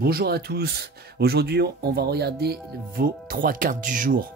Bonjour à tous, aujourd'hui on va regarder vos 3 cartes du jour.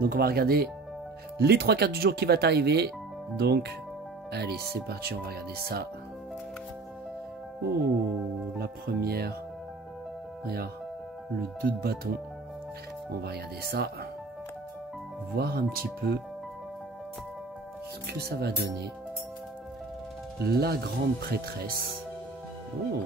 Donc on va regarder les 3 cartes du jour qui va t'arriver. Donc allez c'est parti, on va regarder ça. Oh, la première, regarde, le 2 de bâton. On va regarder ça, voir un petit peu ce que ça va donner. La grande prêtresse. Oh.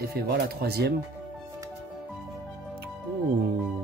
Et fait voir la troisième. Oh,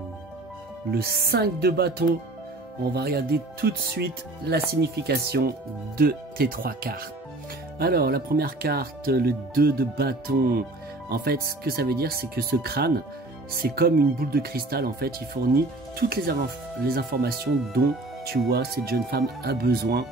le 5 de bâton. On va regarder tout de suite la signification de tes 3 cartes. Alors la première carte, le 2 de bâton. En fait ce que ça veut dire c'est que ce crâne, c'est comme une boule de cristal. En fait il fournit toutes les informations dont tu vois cette jeune femme a besoin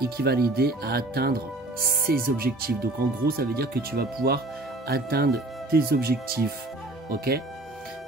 et qui va l'aider à atteindre ses objectifs. Donc en gros ça veut dire que tu vas pouvoir atteindre tes objectifs, ok?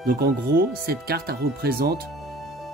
Donc en gros cette carte elle représente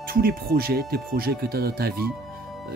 tous les projets, tes projets que tu as dans ta vie,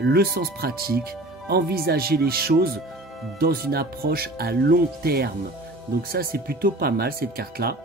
le sens pratique, envisager les choses dans une approche à long terme. Donc ça c'est plutôt pas mal cette carte là,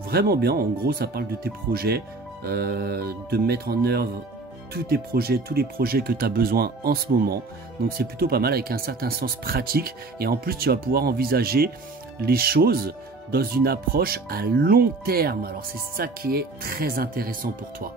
vraiment bien. En gros ça parle de tes projets, de mettre en œuvre tous tes projets, tous les projets que tu as besoin en ce moment. Donc c'est plutôt pas mal avec un certain sens pratique. Et en plus tu vas pouvoir envisager les choses dans une approche à long terme. Alors c'est ça qui est très intéressant pour toi.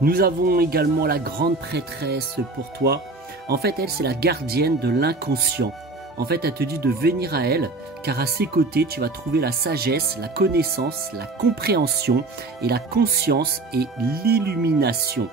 Nous avons également la grande prêtresse pour toi. En fait elle c'est la gardienne de l'inconscient. En fait elle te dit de venir à elle car à ses côtés tu vas trouver la sagesse, la connaissance, la compréhension et la conscience et l'illumination.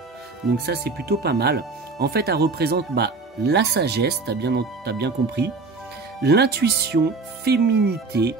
Donc ça c'est plutôt pas mal. En fait elle représente la sagesse, t'as bien compris, l'intuition, féminité,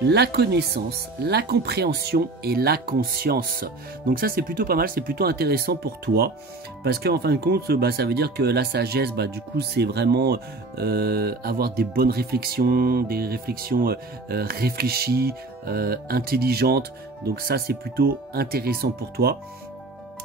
la connaissance, la compréhension et la conscience. Donc ça c'est plutôt pas mal, c'est plutôt intéressant pour toi. Parce qu'en fin de compte, ça veut dire que la sagesse, du coup c'est vraiment avoir des bonnes réflexions, des réflexions réfléchies, intelligentes. Donc ça c'est plutôt intéressant pour toi.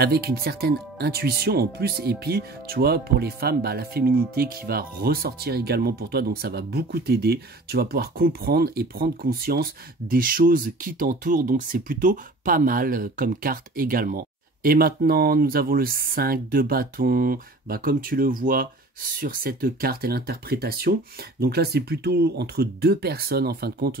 Avec une certaine intuition en plus, et puis tu vois pour les femmes la féminité qui va ressortir également pour toi, donc ça va beaucoup t'aider. Tu vas pouvoir comprendre et prendre conscience des choses qui t'entourent, donc c'est plutôt pas mal comme carte également. Et maintenant nous avons le 5 de bâton, comme tu le vois sur cette carte et l'interprétation. Donc là c'est plutôt entre deux personnes, en fin de compte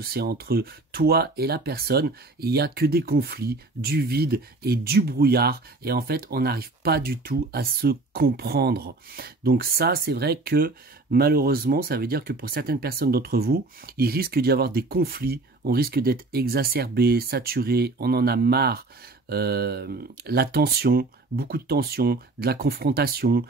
c'est entre toi et la personne. Il n'y a que des conflits, du vide et du brouillard, et en fait on n'arrive pas du tout à se comprendre. Donc ça c'est vrai que malheureusement ça veut dire que pour certaines personnes d'entre vous, il risque d'y avoir des conflits, on risque d'être exacerbé, saturé, on en a marre. La tension, beaucoup de tension, de la confrontation,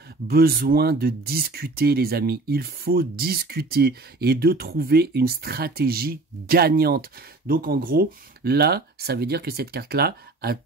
besoin de discuter les amis, il faut discuter et de trouver une stratégie gagnante. Donc en gros là ça veut dire que cette carte là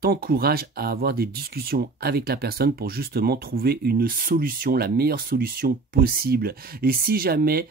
t'encourage à avoir des discussions avec la personne pour justement trouver une solution, la meilleure solution possible. Et si jamais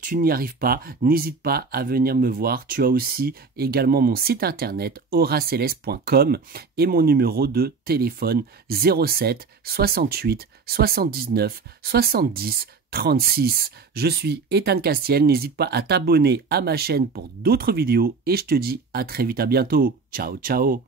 tu n'y arrives pas, n'hésite pas à venir me voir. Tu as aussi également mon site internet auraceleste.com et mon numéro de téléphone 07 68 79 70 36. Je suis Ethan Castiel, n'hésite pas à t'abonner à ma chaîne pour d'autres vidéos et je te dis à très vite, à bientôt. Ciao ciao.